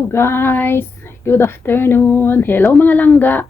Hello guys, good afternoon. Hello mga langga.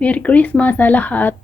Merry Christmas sa lahat.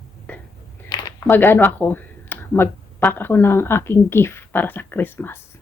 Mag-pack ako ng aking gift para sa Christmas.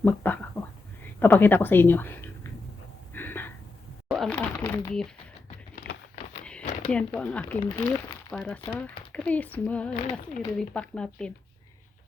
Mag-pack ako. Papakita ko sa inyo. Ito ang aking gift. Yan po ang aking gift para sa Christmas. I-repack natin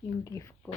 yung gift ko.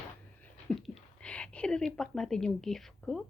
I-repack natin yung gift ko.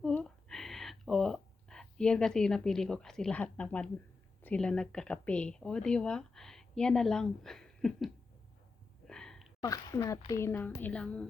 O, yan kasi napili ko kasi lahat naman sila nagkakape. O, di ba? Yan na lang. Pack natin ng ilang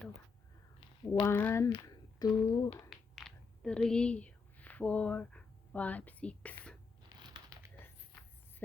to. 1, 2, 3, 4, 5,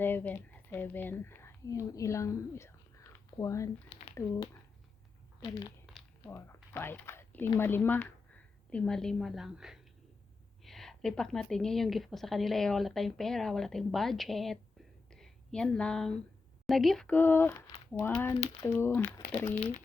6, 7. Yung ilang 1, 2, 3, 4, 5. 5 lang. Repack natin yun yung gift ko sa kanila. Wala tayong pera, wala tayong budget. Yan lang. Na gift ko 1, 2, 3,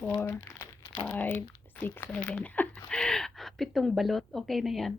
4, 5, 6, 7. 7 balot. Okay na yan.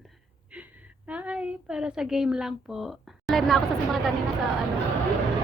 Ay, para sa game lang po. Live na ako sa mga kanina sa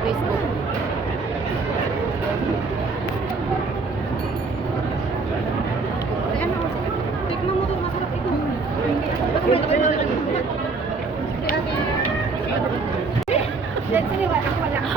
Facebook.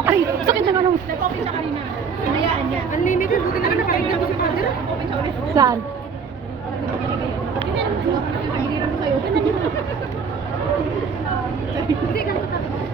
Ay, sakit na nga nung nag-open siya kanina. Hinayaan niya. Unlimited, buti na nakakita ko sa mother. Open siya ulit. Saan?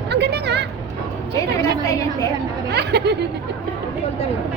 Ang ganda nga!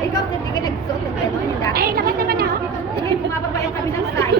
Ikaw, hindi ka nagsuot ng gano'n yung dati. Ay, labas naman ako. Hindi mo nga pa yung kami ng style.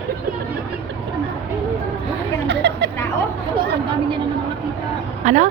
Bukod ka ng buto ng tao. Ang dami niya naman nakita. Ano?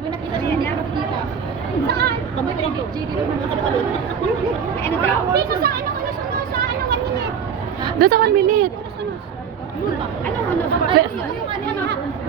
May nakita siya niya nakita. Saan? Kami ko ng JD naman nakapalot. May ano daw? Dito sa 1 minute. Doon sa 1 minute.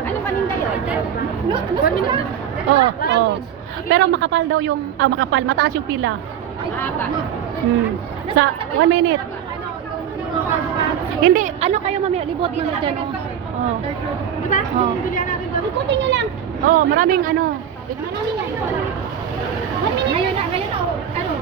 Ano paninda yun? 1 minute. Oo. Pero makapal daw yung, makapal, mataas yung pila. Sa 1 minute. Hindi, ano kayo mamaya, libot mo dyan. Oh. Diba? Oh. Bilihan natin ba? Ikutin nyo lang. Oh, maraming ano. Ngayon na, ano?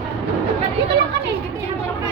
Dito lang kami.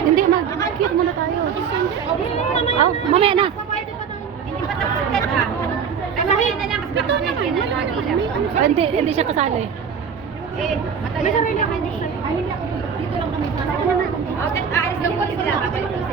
Hindi, mag-cute muna tayo. Oh, mamaya na. Hindi pa tapos ka. Ay, mahal na lang. Ito naman. Hindi siya kasali. Eh, matagal na naman eh. Dito lang kami. Okay, aalis lang po sila.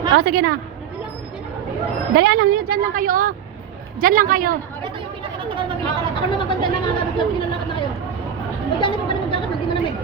Oh, sige na. Dalian lang, dyan lang kayo, oh. Dyan lang kayo. Ito yung pinakamatagal na pinakalat. Ako na maganda na nga, nabiglang pinalakad na kayo. Magdaan mo pa na magdakad, hindi malamig.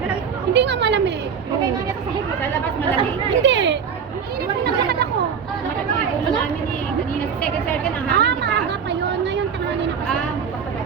Hindi nga malamig. Okay nga nasa sahig. Sa labas malaki. Hindi. Naglakad ako. Ulo namin eh. Kanina sa second circle ang hangin, di ba? Maaga pa yun. Ngayon, tanghali na kasi.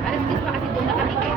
Alas 10 pa kasi doon na kami kayo.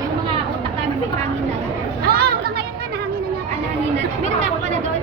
Yung mga utak namin may hangin na. Hanggang ngayon nga, nahangin na niya. Hangin na. Meron na ako pa na doon.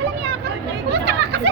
Walang niya ka. Pumunta ka kasi.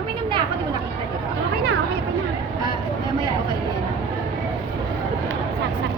Uminom na ako, di mo nakita, di ba? Okay na. Maya okay yun. Saksak.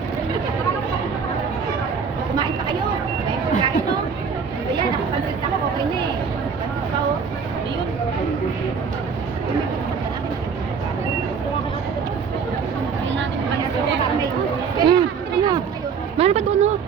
Kumain pa kayo. May pagkain, no? Ayan, nakapansit ako, okay na eh. Pansit pa, oh. Ayun. Ano? Meron pa doon, no?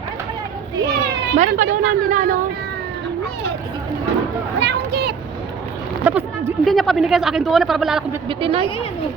Meron pa doon na, hindi na, ano? Wala akong gift. Tapos, hindi niya pa binigay sa akin doon para wala akong bit-bitin na. Hindi,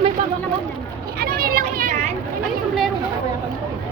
may bago na ba? Ano yun lang yan? Ay, sombrero.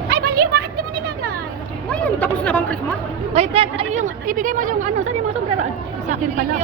Ay, baliw, bakit di mo nilagay? Ayun, tapos na bang Christmas? Ay, Ted, ay, ibigay mo yung ano, saan yung mga sombrero? Sa akin pala.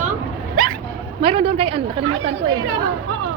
Mayroon doon kay ano, nakalimutan ko eh. Oo.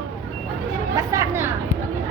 Basta na.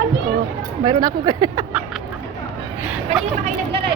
Oo, mayroon ako kay... Kanina pa kayo naglalay.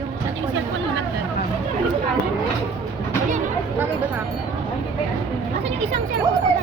Yung cellphone mo nagdan. Bagay ba sa akin? Asan yung isang cellphone ko tayo?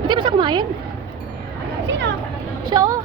Hindi ba siya kumain? Sino? Siya, oh.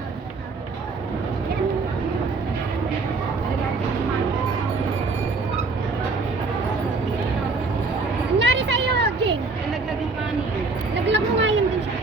Nangyari sa'yo, Jing? Nalaglag yung kanin. Naglag mo nga yun din siya.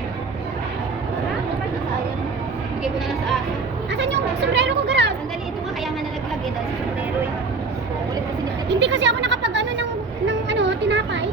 Bigay ko na lang Ah, Asan yung sombrero ko, Garab? sandali, ito nga kaya nga nalaglag eh, dahil sa sombrero eh. Ulit kasi nito. Hindi kasi ako nakapag ano ng ano, tinapay,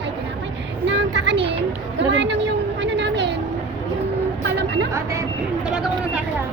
ng kakanin. Gawa ng yung ano namin, yung palam, ano? Ate, Talaga ko na sa akin.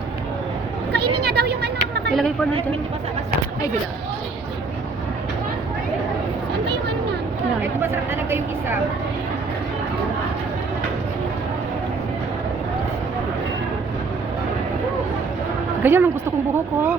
Kainin niya daw yung ano, makain. Ilagay ko na dyan. medyo basa-basa. Ay, bila. Ano ba yung ano niya? Yan. Ito masarap talaga yung isa. Ganyan ang gusto kong buhok ko.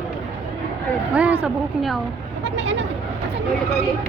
Ayan, sa buhok niya, oh. Ba't may ano? Asan yung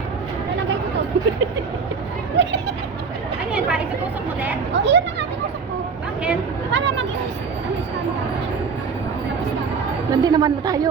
lalagay ko to? Ano yan, pare? Tusok mo din? Oh, iyon na nga, tinusok ko. Bakit? Para maging ano, standard. Nandi naman na tayo.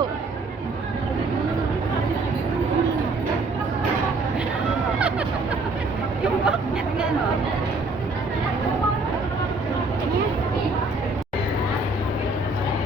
Yung bakit gano'n?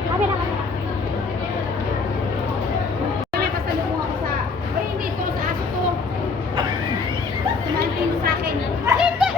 Camera. May pasalubong ako sa... Ay, hindi to. Sa aso to. Sumalting sa akin. Hindi!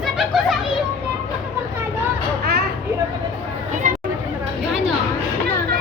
Sabi ko sa iyo, nakapagkalo. Ah? Yung ano?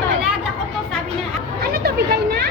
Alaga ko to. Sabi na... Ano to, bigay na?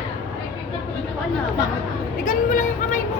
Ano? Ganun mo lang yung kamay mo.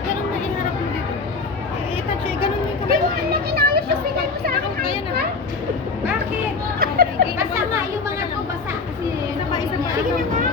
Ganun mo iharap mo dito. I-touch eh. Ganun mo yung Di kamay mo mo. ano inayos yung bigay mo sa akin, kahit ba? Bakit? Basa nga. Yung mga to basa. Kasi... Isa pa. Sige na nga.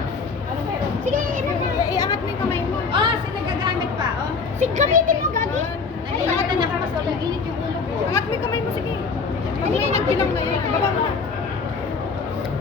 Sige, ina na. Iangat mo yung kamay mo. Oh, sinagagamit pa. Oh. Sige, gamitin mo, Gagi. Nalilatan ako mas init yung ulo ko. Angat mo yung kamay mo. Sige. Pag may nagbilang na yun, baba mo na.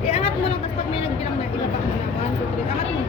Iangat mo lang. Tapos pag may nagbilang na, ibaba mo na. 1, 2, 3. Angat mo.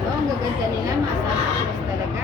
So, ang gaganda nila. Masarap talaga.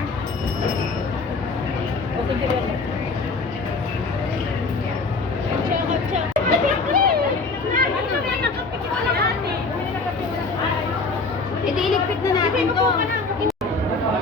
E di iligpit na natin to.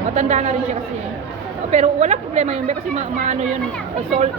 Matanda na rin siya kasi. Pero wala problema yun kasi maano yun.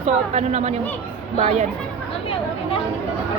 So ano naman yung bayad.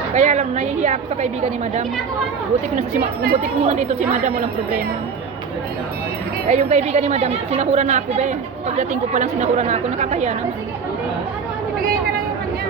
Kaya lang nahihiya ako sa kaibigan ni Madam. Buti ko nandito si Madam, walang problema. Eh yung kaibigan ni Madam, sinahura na ako be. Pagdating ko pa lang sinahura na ako, nakakahiya naman. Ibigay ka lang yung kanya.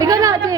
Ikaw na, Che.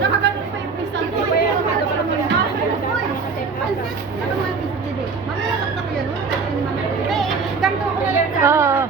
Nakaganon pa yung pisang ko. Ganto ko na lang. Oo.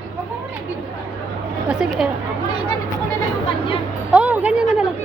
Kasi, Ganito ko na lang yung kanya. oh, ganyan na lang.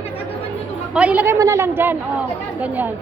Oh, ilagay mo na lang dyan. Oh, ganyan.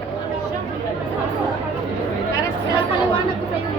Para sa paliwanag ko sa'yo.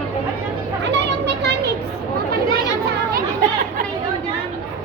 Ano yung mechanics? Papalagay ang sa akin.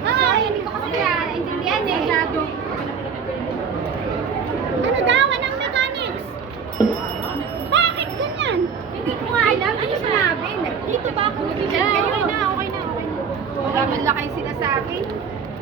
Ah, hindi ko kasi naintindihan eh. Ano daw? Anong mechanics? Bakit ganyan? Hindi ko nga alam. Ano sinabi? Dito ba ako nabigyan? Okay na, okay na. Wala man lang kayo sinasabi.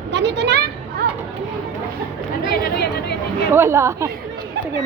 Ganito na? Wala. Sige.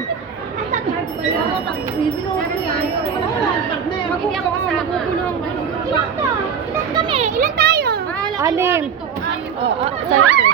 Hindi ako kasama. Ilan to? Ilan kami? Ilan tayo? Anim. Oh, sa'yo to.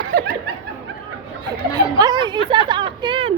Ay, isa sa akin.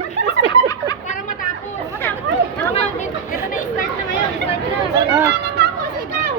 Para matapos. Ito na i-start na ngayon. Start na. Sino Ah. na natapos? Ikaw?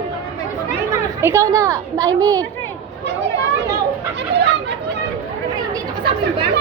Ikaw na, Naimi. Ikaw? Ano yan? Ano yan? Ay, dito kasama yung bag?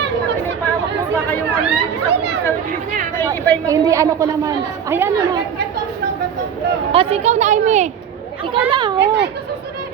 Baka yung ano Hindi, ano ko naman. Ay, ano na. Kasi ikaw na, Aimee. Ikaw na, oh.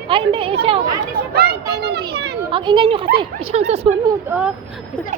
Ay, hindi, siya. Ate siya ba? Tayo na yan. Ang ingay nyo kasi, siyang susunod, oh. Sige,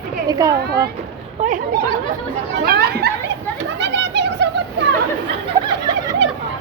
sige. Ikaw, oh. Hoy, halika na. What? Ito yung sumot ka! Ano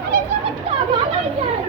yung sumot ka? Bahala yan!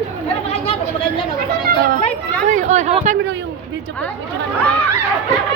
Uy, oy, hawakan mo daw yung video ko.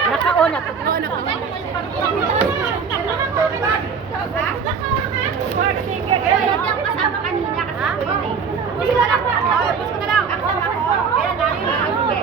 Naka-on ako. Oo, naka-on. Hindi ako kasama kanina kasi ako yun eh. Push ko na lang. Push ko na lang. Ako sama ko. Kaya lalo yung sige.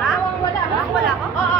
Ha? Wala. Wala ko? Oo.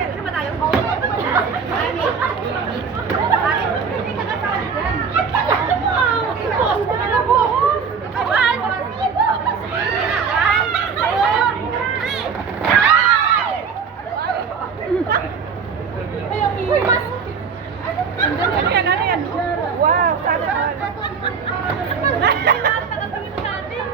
Ano ba tayo?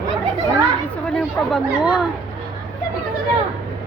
Ay, gusto ko na yung pabango.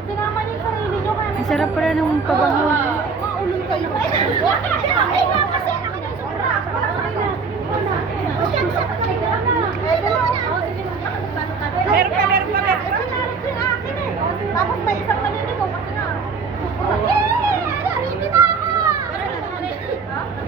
Sinama niyo yung sarili niyo kaya Ang sarap pala ng pabango. maulol kayo. Ay, kasi ako na sobra. Meron pa, meron pa, meron pa. Tapos may isang maninigaw kasi nga. Hindi na ako!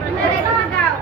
Diretso na daw.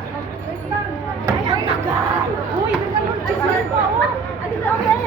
Ay, ang tagal! Uy, nagkaroon pa oh! Ano daw yan?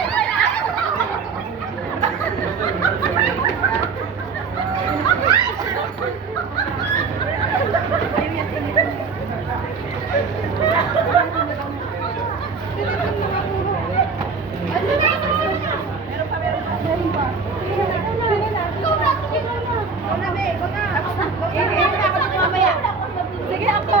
Sige ako.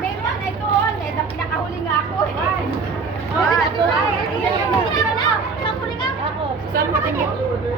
Meron ay doon. Eh, nakahuli nga ako. Saan mo tingin?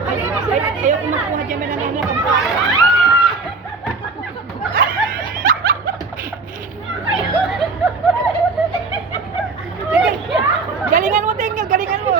Ayoko makuha dyan, may nangyayang lang. Galingan mo, Tinggal, galingan mo.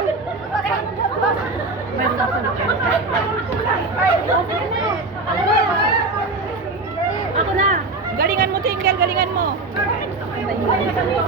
Ako na! Galingan mo, Tinggal, galingan mo.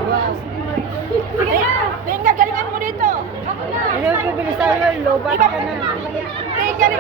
Wow. Sige na. Tinggal, galingan mo dito. Ano yung bibilisan mo? Lobat ka na. Tinggal.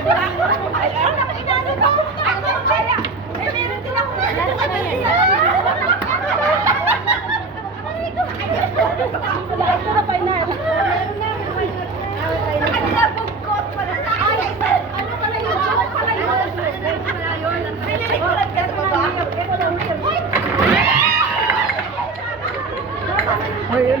Ayun.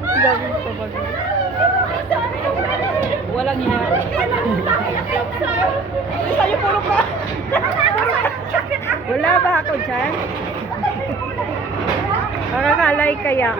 Ang daming pabango. Walang hiya. Sa'yo puro ka. Wala ba ako dyan? Makakalay kaya.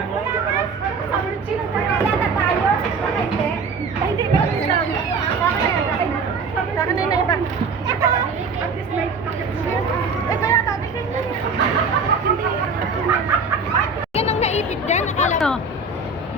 Yan ang naipit dyan. Akala Ano?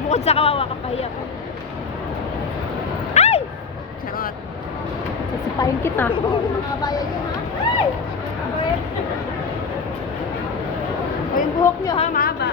bukod sa kawawa ka pahiya ko. Charot. Sisipain kita. O yung buhok nyo ha, mahaba.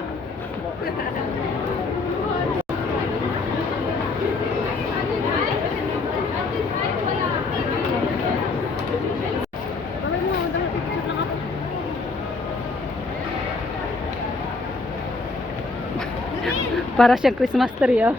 Para siyang Christmas tree, oh.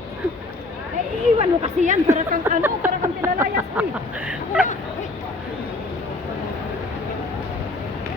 Iiwan mo kasi yan. Para kang ano, para kang tilalayas ko eh.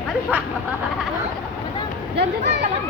Ano pa? Diyan ka lang.